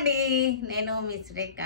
అండి, నేను మీ సురేఖ.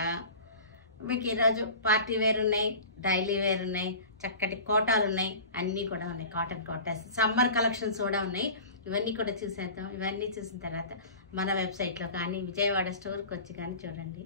మీకు ఈరోజు పార్టీ వేర్ ఉన్నాయి, డైలీ వేర్ ఉన్నాయి, చక్కటి కోటాలు ఉన్నాయి, అన్నీ కూడా ఉన్నాయి. కాటన్ కోటాస్, సమ్మర్ కలెక్షన్స్ కూడా ఉన్నాయి. ఇవన్నీ కూడా చూసేద్దాం. ఇవన్నీ చూసిన తర్వాత మన వెబ్సైట్లో కానీ విజయవాడ స్టోర్కి వచ్చి కానీ చూడండి,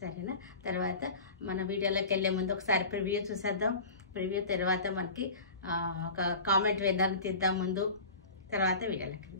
సరేనా? తర్వాత మన వీడియోలోకి వెళ్ళే ముందు ఒకసారి ప్రివ్యూ చూసేద్దాం. ప్రివ్యూ తర్వాత మనకి ఒక కామెంట్ విన్నర్ని తీద్దాం ముందు, తర్వాత వీడియోలోకి వెళ్దాం.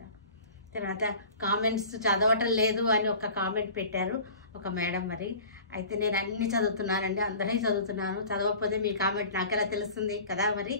తర్వాత కామెంట్స్ చదవటం లేదు అని ఒక కామెంట్ పెట్టారు ఒక మేడం. మరి అయితే నేను అన్ని చదువుతున్నానండి, అందరినీ చదువుతున్నాను. చదవకపోతే మీ కామెంట్ నాకెలా తెలుస్తుంది కదా. మరి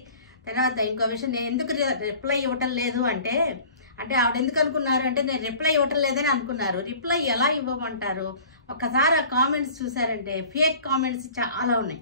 తర్వాత ఇంకో విషయం, నేను ఎందుకు రిప్లై ఇవ్వటం లేదు అంటే ఆవిడ ఎందుకు అనుకున్నారు అంటే నేను రిప్లై ఇవ్వటం లేదని అనుకున్నారు. రిప్లై ఎలా ఇవ్వమంటారు? ఒక్కసారి ఆ కామెంట్స్ చూసారంటే ఫేక్ కామెంట్స్ చాలా ఉన్నాయి.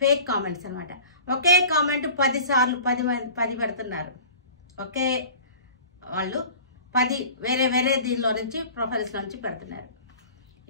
ఫేక్ కామెంట్స్ అనమాట. ఒకే కామెంట్ 10 సార్లు 10 పెడుతున్నారు. ఒకే వాళ్ళు 10 వేరే వేరే దీనిలో నుంచి ప్రొఫైల్స్లో నుంచి పెడుతున్నారు.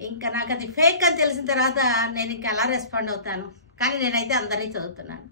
ఇంకా నాకు అది ఫేక్ అని తెలిసిన తర్వాత నేను ఇంకా ఎలా రెస్పాండ్ అవుతాను? కానీ నేనైతే అందరినీ చదువుతున్నాను.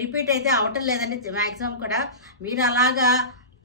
రిపీట్ అయితే అవటం లేదని మ్యాక్సిమం కూడా. మీరు అలాగా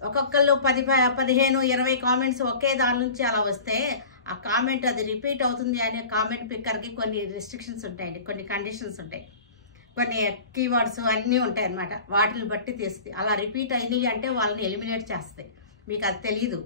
ఒక్కొక్కళ్ళు 10, 15, 20 కామెంట్స్ ఒకే దాని నుంచి అలా వస్తే ఆ కామెంట్ అది రిపీట్ అవుతుంది అనే కామెంట్ పిక్కర్కి కొన్ని రిస్ట్రిక్షన్స్ ఉంటాయండి, కొన్ని కండిషన్స్ ఉంటాయి, కొన్ని కీవర్డ్స్ అన్నీ ఉంటాయి అన్నమాట. వాటిని బట్టి తీస్తుంది. అలా రిపీట్ అయినాయి అంటే వాళ్ళని ఎలిమినేట్ చేస్తాయి. మీకు అది తెలీదు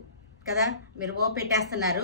కదా, మీరు పెట్టేస్తున్నారు.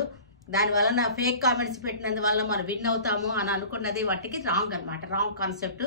దానివల్ల నా ఫేక్ కామెంట్స్ పెట్టినందువల్ల మనం విన్ అవుతాము అని అనుకున్నది వాటికి రాంగ్ అనమాట. Wrong concept.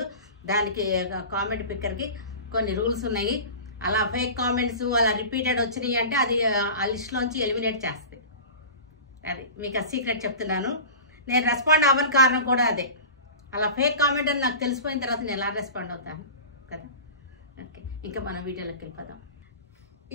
దానికి కామెంట్ పిక్కర్కి కొన్ని రూల్స్ ఉన్నాయి. అలా ఫేక్ కామెంట్స్ అలా రిపీటెడ్ వచ్చినాయి అంటే అది ఆ లిస్ట్లోంచి ఎలిమినేట్ చేస్తాయి. అది మీకు ఆ సీక్రెట్ చెప్తున్నాను. నేను రెస్పాండ్ అవ్వని కారణం కూడా అదే. అలా ఫేక్ కామెంట్ అని నాకు తెలిసిపోయిన తర్వాత నేను ఎలా రెస్పాండ్ అవుతాను కదా. ఓకే, ఇంకా మనం వీడియోలోకి వెళ్ళిపోదాం.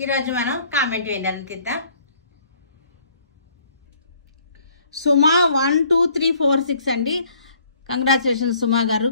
ఈరోజు మనం కామెంట్ విన్నర్ని తీద్దాం. సుమా 1 2 3 4 6 అండి. కంగ్రాచులేషన్స్ సుమా గారు,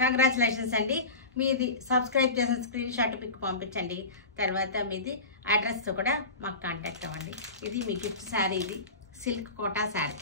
కంగ్రాచులేషన్స్ అండి. మీది సబ్స్క్రైబ్ చేసిన స్క్రీన్ షాట్ పిక్ పంపించండి. తర్వాత మీది అడ్రస్తో కూడా మాకు కాంటాక్ట్ అవ్వండి. ఇది మీ గిఫ్ట్ శారీ. ఇది silk Kota sari,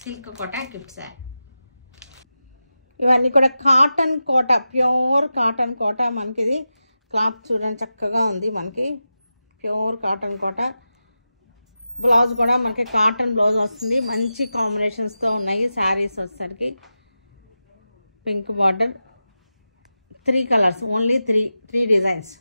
silk Kota gift sari. ఇవన్నీ కూడా cotton Kota, pure cotton Kota. మనకి ఇది క్లాత్ చూడండి చక్కగా ఉంది. మనకి ప్యూర్ కాటన్ కోటా. బ్లౌజ్ కూడా మనకి కాటన్ బ్లౌజ్ వస్తుంది. మంచి కాంబినేషన్స్తో ఉన్నాయి శారీస్. వచ్చేసరికి pink border, 3 colours, only 3 designs.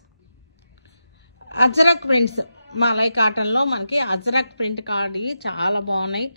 Ajrakh prints, malai కాటన్లో మనకి అజరక్ ప్రింట్ కార్డ్ చాలా బాగున్నాయి.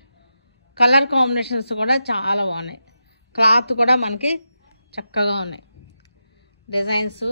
కలర్ కాంబినేషన్స్ కూడా చాలా బాగున్నాయి. క్లాత్ కూడా మనకి చక్కగా ఉన్నాయి. డిజైన్స్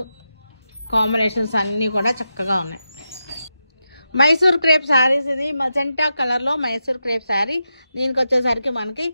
కాంబినేషన్స్ అన్నీ కూడా చక్కగా ఉన్నాయి. మైసూర్ క్రేప్ శారీస్. ఇది మజెంటా కలర్లో మైసూర్ క్రేప్ శారీ. దీనికి వచ్చేసరికి మనకి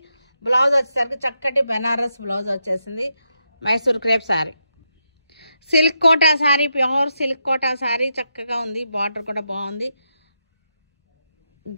బ్లౌజ్ వచ్చేసరికి చక్కటి బెనారస్ బ్లౌజ్ వచ్చేసింది. Mysore crepe sari. Silk Kota sari, pure silk Kota sari చక్కగా ఉంది. బార్డర్ కూడా బాగుంది.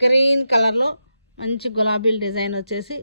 గ్రీన్ కలర్లో మంచి గులాబీల డిజైన్ వచ్చేసి,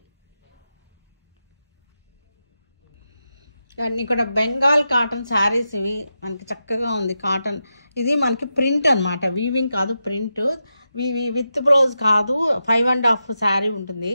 ఇవన్నీ కూడా బెంగాల్ కాటన్ శారీస్. ఇవి మనకి చక్కగా ఉంది. కాటన్ ఇది మనకి ప్రింట్ అనమాట, వీవింగ్ కాదు, ప్రింట్. విత్ బ్లౌజ్ కాదు, 5.5 శారీ ఉంటుంది.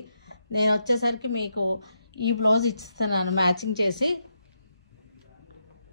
నేను వచ్చేసరికి మీకు ఈ బ్లౌజ్ ఇస్తున్నాను మ్యాచింగ్ చేసి.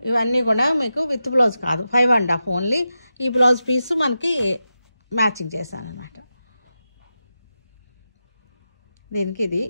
ఇవన్నీ కూడా మీకు విత్ బ్లౌజ్ కాదు, 5.5 ఓన్లీ. ఈ బ్లౌజ్ పీస్ మనకి మ్యాచింగ్ చేశాను అన్నమాట. దీనికి ఇది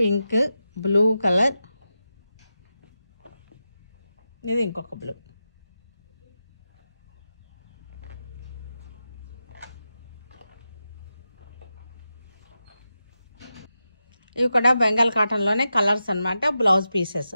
పింక్, బ్లూ కలర్, ఇది ఇంకొక బ్లూ. ఇవి కూడా బెంగాల్ కాటన్లోనే కలర్స్ అనమాట. Blouse pieces,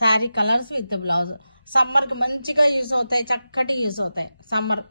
sari colours with blouse. సమ్మర్కి మంచిగా యూజ్ అవుతాయి, చక్కటి యూజ్ అవుతాయి. సమ్మర్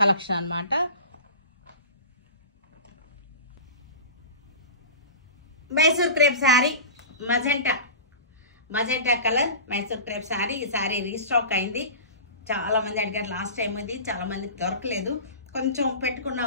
కలెక్షన్ అనమాట. Mysore crepe sari, magenta colour Mysore crepe sari. ఈ శారీ రీస్టాక్ అయింది. చాలామంది అడిగారు లాస్ట్ టైం. ఇది చాలామందికి దొరకలేదు. కొంచెం పెట్టుకున్న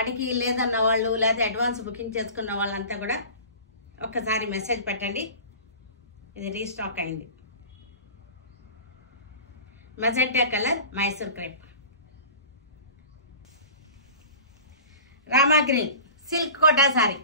అడిగి లేదన్న వాళ్ళు, లేదా అడ్వాన్స్ బుకింగ్ చేసుకున్న వాళ్ళంతా కూడా ఒక్కసారి మెసేజ్ పెట్టండి. ఇది రీస్టాక్ అయింది. Magenta colour Mysore crepe. Rama green silk Kota sari,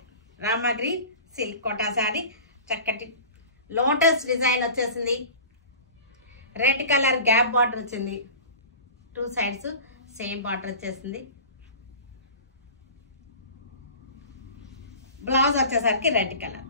Rama green silk Kota sari. చక్కటి లోటస్ డిజైన్ వచ్చేసింది. రెడ్ కలర్ గ్యాప్ బార్డర్ వచ్చింది. టూ సైడ్స్ సేమ్ బార్డర్ వచ్చేసింది. బ్లౌజ్ వచ్చేసరికి red colour.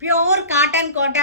Pure cotton Kota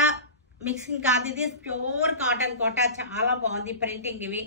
mixing కాదు, ఇది ప్యూర్ కాటన్ కోట. చాలా బాగుంది ప్రింటింగ్. ఇవి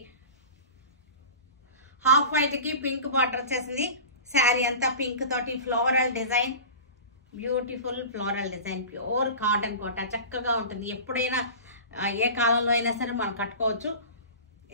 హాఫ్ వైట్ కి పింక్ బార్డర్ వచ్చేసింది. శారీ అంతా పింక్ తోటి floral design, beautiful floral design. Pure cotton Kota చక్కగా ఉంటుంది. ఎప్పుడైనా ఏ కాలంలో అయినా సరే మనం కట్టుకోవచ్చు.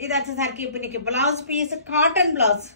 ఇది వచ్చేసరికి ఇప్పుడు నీకు blouse piece cotton blouse,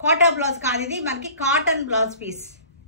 Kota blouse కాదు, ఇది మనకి కాటన్ బ్లౌజ్ పీస్.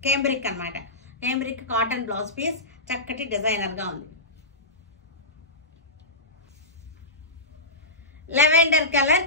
కేంబ్రిక్ అన్నమాట. కేంబ్రిక్ కాటన్ బ్లౌజ్ పీస్ చక్కటి డిజైనర్ గా ఉంది. Lavender colour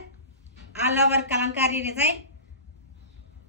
all over Kalamkari design.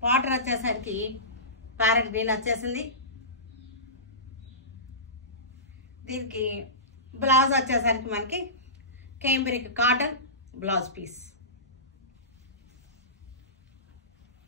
Border వచ్చేసరికి ప్యారెట్ గ్రీన్ వచ్చేసింది. దీనికి బ్లౌజ్ వచ్చేసరికి మనకి cambric cotton blouse piece.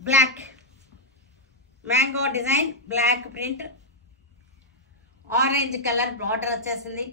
Block mango design, block print, orange colour border వచ్చేసింది.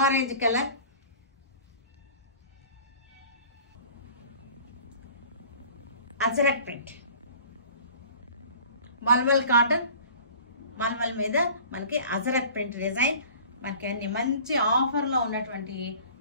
Orange colour, Ajrak print, mulmul cotton, mulmul మీద మనకి అజరక్ ప్రింట్ డిజైన్. మనకి అన్ని మంచి ఆఫర్లో ఉన్నటువంటి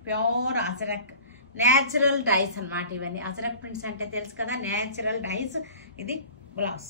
ప్యూర్ అజరక్ నేచురల్ డైస్ అన్నమాట. ఇవన్నీ అజరక్ ప్రింట్స్ అంటే తెలుసు కదా, నేచురల్ డైస్. ఇది blouse.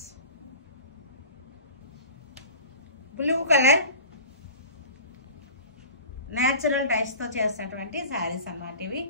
Blue colour natural dyes తో చేసినటువంటి శారీస్ అన్నమాట ఇవి.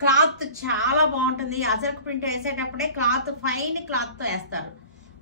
క్లాత్ చాలా బాగుంటుంది. అజరక్ ప్రింట్ వేసేటప్పుడే క్లాత్ ఫైన్ క్లాత్ తో వేస్తారు,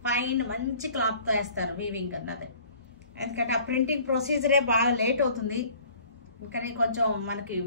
ఫైన్ మంచి క్లాత్ తో వేస్తారు వీవింగ్ అన్నది. ఎందుకంటే ఆ ప్రింటింగ్ ప్రొసీజరే బాగా లేట్ అవుతుంది. ఇంకా కొంచెం మనకి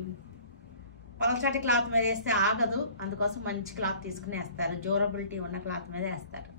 పలచటి క్లాత్ మీద వేస్తే ఆగదు, అందుకోసం మంచి క్లాత్ తీసుకుని వేస్తారు, డ్యూరబిలిటీ ఉన్న క్లాత్ మీద వేస్తారు.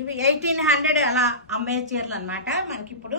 ఇవి 1800 అలా అమ్మే చీరలు అనమాట. మనకి ఇప్పుడు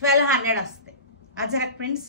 1200 వస్తాయి. అజరక్ ప్రింట్స్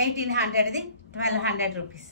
1800ది 1200 రూపీస్.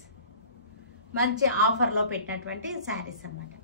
మంచి ఆఫర్లో పెట్టినటువంటి శారీస్ అన్నమాట.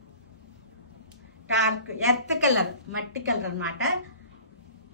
డార్క్ ఎర్త్ కలర్, మట్టి కలర్ అనమాట.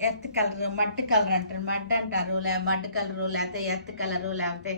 ఎర్త్ కలర్, మట్టి కలర్ అంటారు, మడ్ అంటారు, మడ్ కలరు, లేకపోతే ఎర్త్ కలరు, లేకపోతే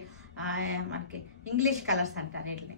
మనకి ఇంగ్లీష్ కలర్స్ అంటారు. వీటిని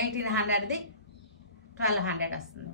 1800ది 1200 వస్తుంది.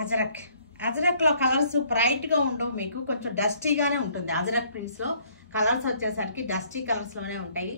అజరక్, అజరక్లో కలర్స్ బ్రైట్గా ఉండవు, మీకు కొంచెం డస్టీగానే ఉంటుంది. అజరక్ ప్రింట్స్లో కలర్స్ వచ్చేసరికి డస్టీ కలర్స్లోనే ఉంటాయి.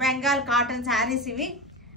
బెంగాల్ కాటన్ శారీస్ ఇవి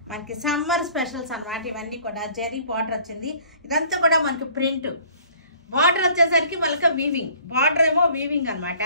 మనకి సమ్మర్ స్పెషల్స్ అన్నమాట. ఇవన్నీ కూడా జెరీ బార్డర్ వచ్చింది. ఇదంతా కూడా మనకి ప్రింట్. బార్డర్ వచ్చేసరికి మనకి వీవింగ్, బార్డర్ ఏమో వీవింగ్ అనమాట.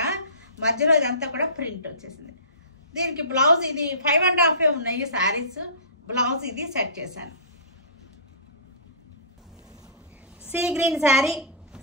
మధ్యలో ఇదంతా కూడా ప్రింట్ వచ్చేసింది. దీనికి బ్లౌజ్ ఇది 5.5 ఉన్నాయి శారీస్. బ్లౌజ్ ఇది సెట్ చేశాను. Sea green sari,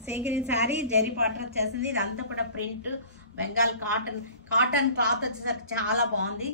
sea green sari zari border వచ్చేసింది. ఇదంతా కూడా print. Bengal cotton, cotton cloth వచ్చేసరికి చాలా బాగుంది,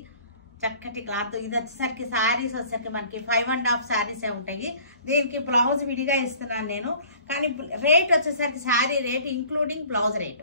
చక్కటి క్లాత్. ఇది వచ్చేసరికి శారీస్ వచ్చేసరికి మనకి 5.5 శారీసే ఉంటాయి. దీనికి బ్లౌజ్ విడిగా ఇస్తున్నాను నేను, కానీ రేట్ వచ్చేసరికి sari rate including blouse rate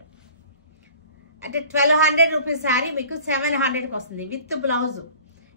అంటే 1200 రూపీస్ శారీ మీకు 700కి వస్తుంది విత్ బ్లౌజ్.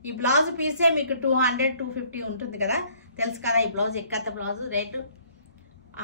ఈ బ్లౌజ్ పీసే మీకు 200-250 ఉంటుంది కదా, తెలుసు కదా. ఈ బ్లౌజ్ ఎక్కత బ్లౌజ్ రేటు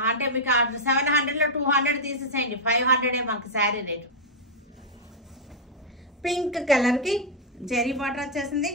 అంటే మీకు 700లో 200 తీసేసేయండి, 500 మనకి శారీ రేటు. పింక్ కలర్కి జెరీ బార్డర్ వచ్చేసింది.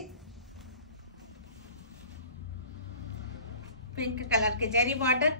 పింక్ కలర్కి zari border.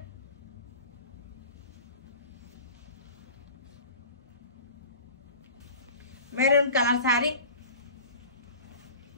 Maroon colour sari,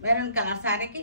maroon colour శారీకి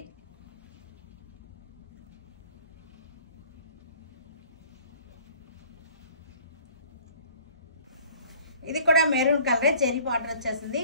ఇది కూడా మెరూన్ కలర్ జెరీ బార్డర్ వచ్చేసింది.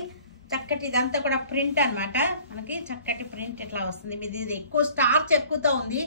చక్కటి ఇదంతా కూడా ప్రింట్ అన్నమాట. మనకి చక్కటి ప్రింట్ ఇట్లా వస్తుంది. మీది ఇది ఎక్కువ స్టార్చ్ ఎక్కువతో ఉంది.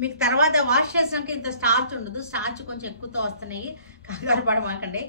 మీకు తర్వాత వాష్ చేసినాక ఇంత స్టార్చ్ ఉండదు, స్టార్చ్ కొంచెం ఎక్కువతో వస్తున్నాయి, కంగారు పడమాకండి.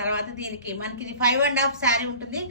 తర్వాత దీనికి మనకి ఇది 5.5 శారీ ఉంటుంది,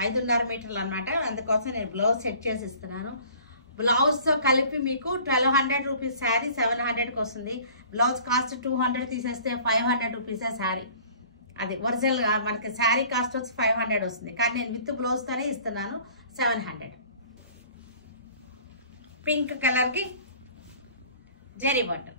5.5 మీటర్లు అనమాట. అందుకోసం నేను బ్లౌజ్ సెట్ చేసి ఇస్తున్నాను. బ్లౌజ్తో కలిపి మీకు 1200 రూపీస్ శారీ 700కి వస్తుంది. బ్లౌజ్ కాస్ట్ 200 తీసేస్తే 500 రూపీసే శారీ. అది ఒరిజినల్ మనకి శారీ కాస్ట్ వచ్చి 500 వస్తుంది, కానీ నేను విత్ బ్లౌజ్తోనే ఇస్తున్నాను 700. పింక్ కలర్కి జరీ బార్డర్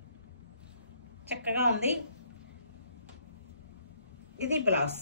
చక్కగా ఉంది. ఇది బ్లౌజ్.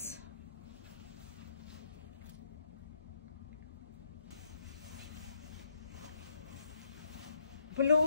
బ్లూ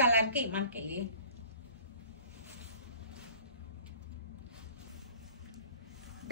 కలర్కి మనకి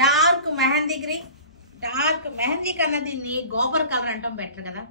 dark mehndi green. Dark mehndi కన్నా దీన్ని గోబర్ కలర్ అంటాం బెటర్ కదా.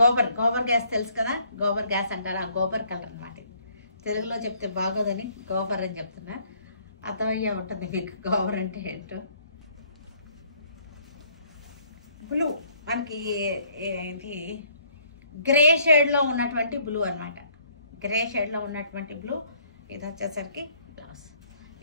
గోబర్ గ్యాస్ తెలుసు కదా, గోబర్ గ్యాస్ అంటారు. ఆ గోబర్ కలర్ అనమాట. తెలుగులో చెప్తే బాగోదని గోబర్ అని చెప్తున్నా. అర్థమయ్యే ఉంటుంది మీకు గోబర్ అంటే ఏంటో. బ్లూ మనకి ఇది గ్రే షేడ్లో ఉన్నటువంటి బ్లూ అనమాట. గ్రే షేడ్లో ఉన్నటువంటి బ్లూ. ఇది వచ్చేసరికి బ్లౌజ్.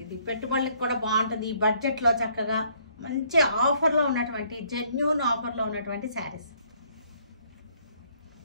ఇది పెట్టుబడులకు కూడా బాగుంటుంది. ఈ బడ్జెట్లో చక్కగా మంచి ఆఫర్లో ఉన్నటువంటి జెన్యూన్ ఆఫర్లో ఉన్నటువంటి శారీస్.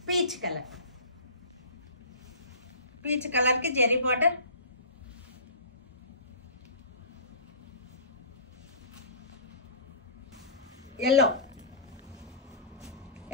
పీచ్ కలర్కి జెరీ బార్డర్.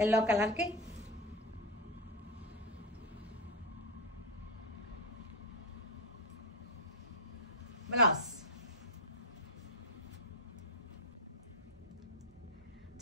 ఎల్లో కలర్కి బ్లౌజ్.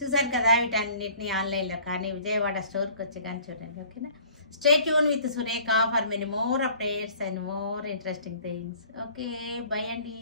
చూసారు కదా వీటన్నిటిని ఆన్లైన్లో కానీ విజయవాడ స్టోర్కి వచ్చి కానీ చూడండి. ఓకేనా? Stay tune with Surekha for many more updates and more interesting things. Okay, by అండి,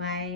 బాయ్.